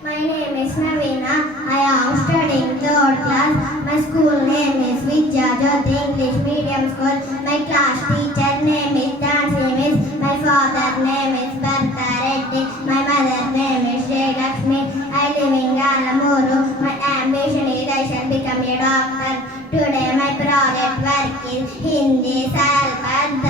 My name is Navina. I am studying third class. My school name is Vidya Jyoti English Medium School. My class teacher name is Dancy Miss. My father name is Bharta Reddy. My mother name is Sri Lakshmi. I live in Galamuru. My ambition is I shall become a doctor. Today my project work is Hindi Salpad.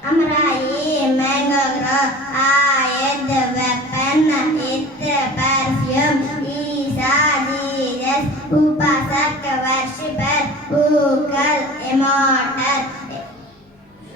Amrai mango grow. I the weapon. It perfume. Isa Jesus. Upasak worshipper. Ukal immortal.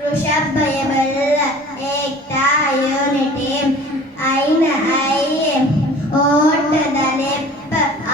Rushabhayable. Ekta unity. Ain I. Oat the lip.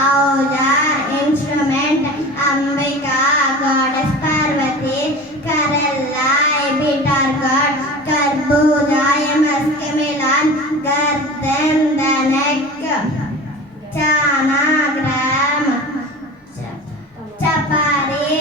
Aujar instrument. Ambika goddess Parvati. Karalai bitter god. Karbujaya muskamilan. Garden the neck. Chanagram. Chapari.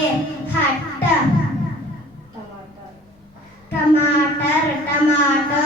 Hut. Tomato.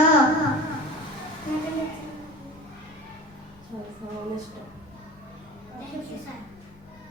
Thank you, sir.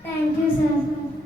Thank you, sir.